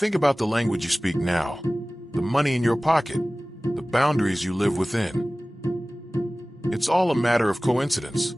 Think about the language you speak now, the money in your pocket, the boundaries you live within. It's all a matter of coincidence.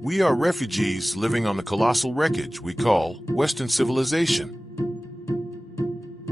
We are refugees living on the colossal wreckage we call Western civilization.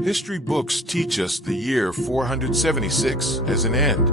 History books teach us the year 476 as an end,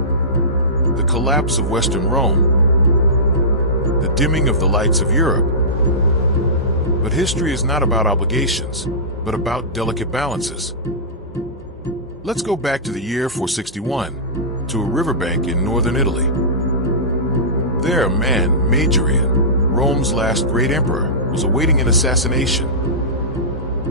the collapse of Western Rome, the dimming of the lights of Europe. But history is not about obligations, but about delicate balances. Let's go back to the year 461, to a riverbank in northern Italy. There, a man, Majorian, Rome's last great emperor, was awaiting an assassination.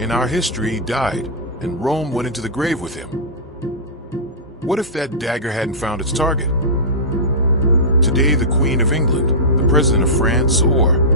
In our history, he died, and Rome went into the grave with him. What if that dagger hadn't found its target? Today, the Queen of England, the President of France, or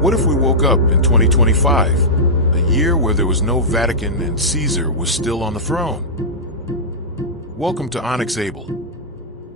what if we woke up in 2025, a year where there was no Vatican and Caesar was still on the throne? Welcome to Onyx Able.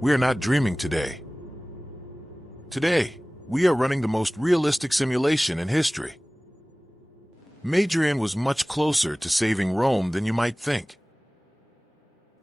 We are not dreaming today. Today, we are running the most realistic simulation in history. Majorian was much closer to saving Rome than you might think.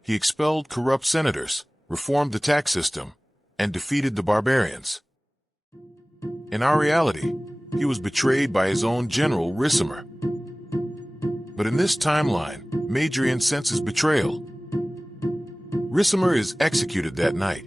He expelled corrupt senators, reformed the tax system, and defeated the barbarians. In our reality, he was betrayed by his own general, Ricimer. But in this timeline, Majorian senses betrayal. Ricimer is executed that night.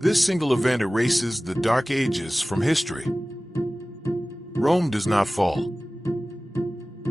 This single event erases the Dark Ages from history. Rome does not fall.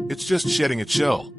It's just shedding its shell.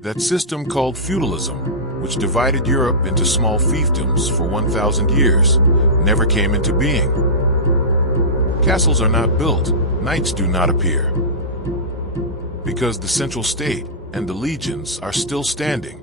That system called feudalism, which divided Europe into small fiefdoms for 1,000 years, never came into being. Castles are not built, knights do not appear. Because the central state and the legions are still standing.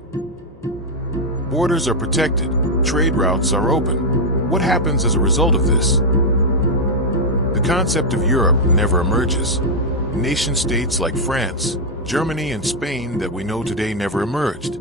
Borders are protected, trade routes are open. What happens as a result of this? The concept of Europe never emerges. Nation-states like France, Germany, and Spain that we know today never emerged.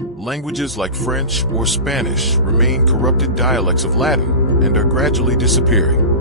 Languages like French or Spanish remain corrupted dialects of Latin and are gradually disappearing.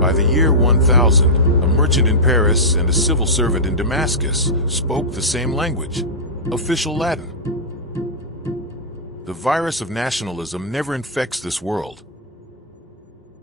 By the year 1000, a merchant in Paris and a civil servant in Damascus spoke the same language, official Latin. The virus of nationalism never infects this world.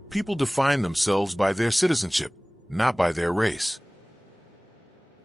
People define themselves by their citizenship, not by their race.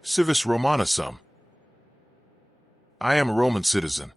Civis Romana sum. I am a Roman citizen.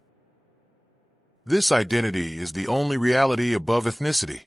This identity is the only reality above ethnicity.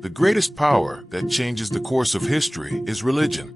The greatest power that changes the course of history is religion.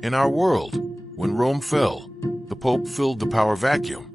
In our world, when Rome fell, the Pope filled the power vacuum.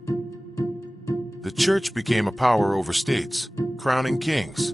The Church became a power over states, crowning kings.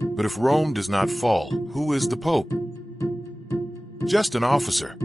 But if Rome does not fall, who is the Pope? Just an officer.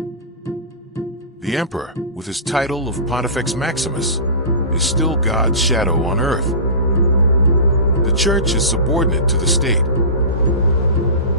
The Emperor, with his title of Pontifex Maximus, is still God's shadow on earth. The Church is subordinate to the state.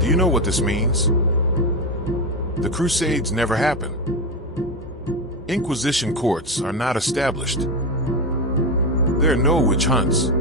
Do you know what this means? The Crusades never happened. Inquisition courts are not established. There are no witch hunts.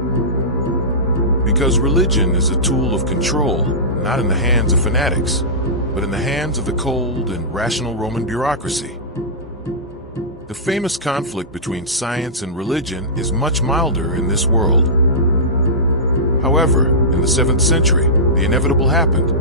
Because religion is a tool of control, not in the hands of fanatics, but in the hands of the cold and rational Roman bureaucracy. The famous conflict between science and religion is much milder in this world. However, in the 7th century, the inevitable happened.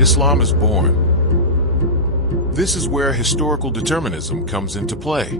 Islam is born. This is where historical determinism comes into play.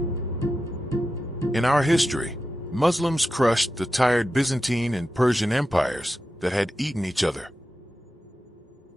In our history, Muslims crushed the tired Byzantine and Persian empires that had eaten each other.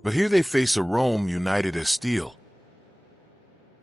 But here they face a Rome united as steel.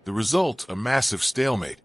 The result, a massive stalemate.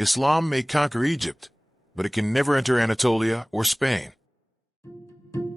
Islam may conquer Egypt, but it can never enter Anatolia or Spain.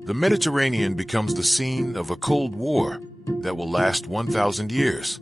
The Mediterranean becomes the scene of a Cold War that will last 1,000 years.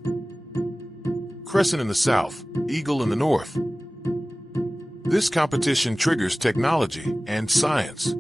Crescent in the south, eagle in the north. This competition triggers technology and science.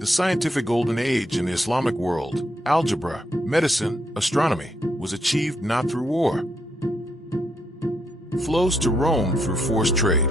The scientific golden age in the Islamic world, algebra, medicine, astronomy, was achieved not through war. Flows to Rome through forced trade.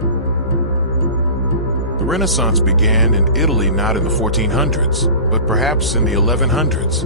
The Renaissance began in Italy not in the 1400s, but perhaps in the 1100s.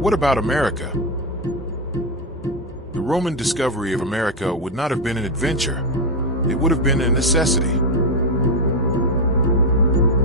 What about America? The Roman discovery of America would not have been an adventure. It would have been a necessity.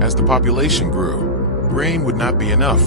As the population grew, grain would not be enough.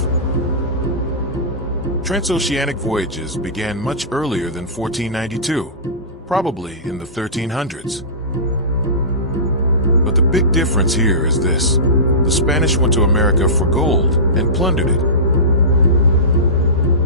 Transoceanic voyages began much earlier than 1492, probably in the 1300s. But the big difference here is this: the Spanish went to America for gold and plundered it.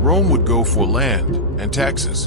Rome would go for land and taxes.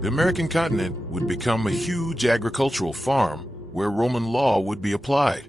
The American continent would become a huge agricultural farm where Roman law would be applied.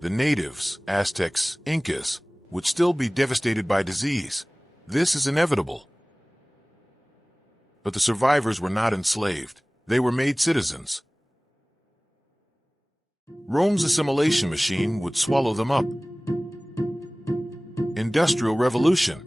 The natives, Aztecs, Incas, would still be devastated by disease. This is inevitable. But the survivors were not enslaved. They were made citizens. Rome's assimilation machine would swallow them up. Industrial Revolution.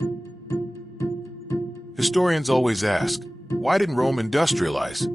Historians always ask, why didn't Rome industrialize?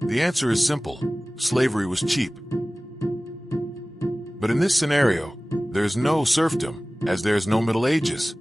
The answer is simple: slavery was cheap. But in this scenario, there's no serfdom, as there's no Middle Ages.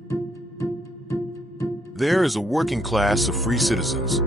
There is a working class of free citizens.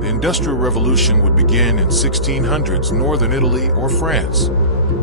The Industrial Revolution would begin in 1600s Northern Italy or France,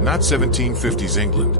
not 1750s England.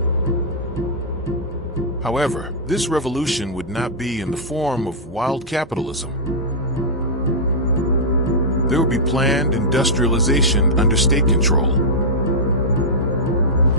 However, this revolution would not be in the form of wild capitalism. There would be planned industrialization under state control.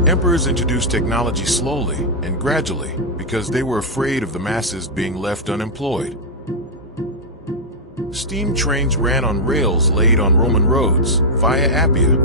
Emperors introduced technology slowly and gradually because they were afraid of the masses being left unemployed. Steam trains ran on rails laid on Roman roads via Appia.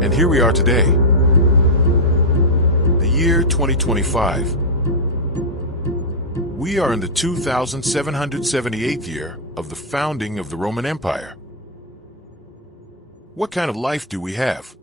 And here we are today. The year 2025. We are in the 2778th year of the founding of the Roman Empire. What kind of life do we have?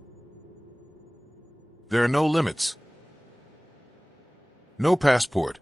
There are no limits. No passport.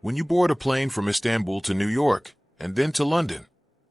When you board a plane from Istanbul to New York and then to London,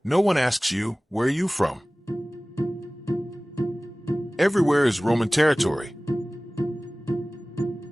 no one asks you, where are you from? Everywhere is Roman territory.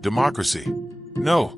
Democracy. No.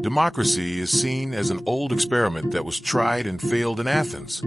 Democracy is seen as an old experiment that was tried and failed in Athens.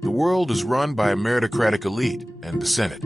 The world is run by a meritocratic elite and the Senate.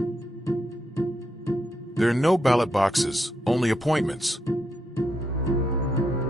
There are no ballot boxes, only appointments.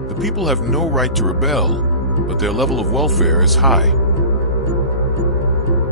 The people have no right to rebel, but their level of welfare is high.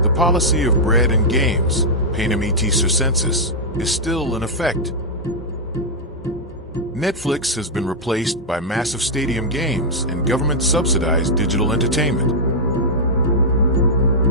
The policy of bread and games, panem et circenses, is still in effect. Netflix has been replaced by massive stadium games and government-subsidized digital entertainment.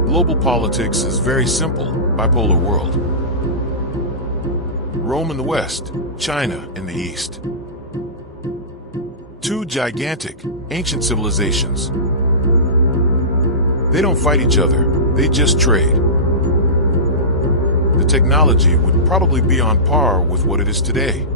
Global politics is very simple: bipolar world. Rome in the west, China in the east. Two gigantic, ancient civilizations. They don't fight each other, they just trade. The technology would probably be on par with what it is today.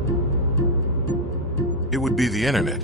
It would be the internet.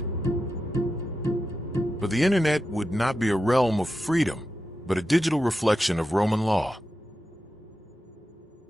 But the internet would not be a realm of freedom, but a digital reflection of Roman law.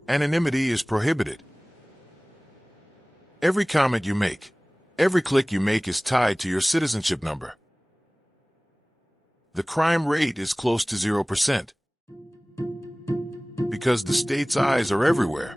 Anonymity is prohibited. Every comment you make, every click you make is tied to your citizenship number. The crime rate is close to 0%. Because the state's eyes are everywhere.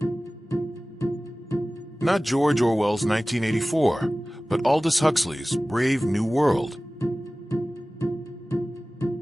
Not George Orwell's 1984, but Aldous Huxley's Brave New World.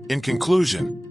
In conclusion,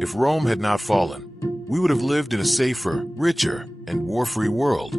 if Rome had not fallen, we would have lived in a safer, richer, and war-free world.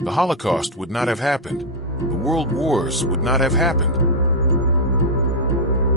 The Holocaust would not have happened. The world wars would not have happened.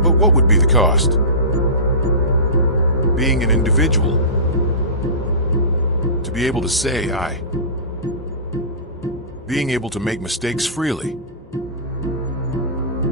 But what would be the cost? Being an individual. To be able to say I. Being able to make mistakes freely.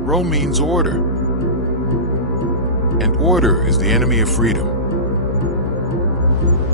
Rome means order. And order is the enemy of freedom.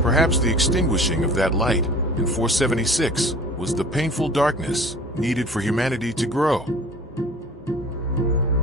Perhaps the extinguishing of that light in 476 was the painful darkness needed for humanity to grow.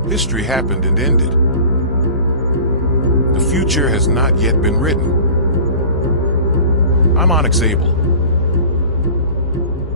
History happened and ended. The future has not yet been written. I'm Onyx Abel.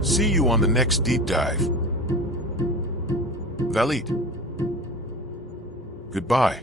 See you on the next deep dive. Valit. Goodbye.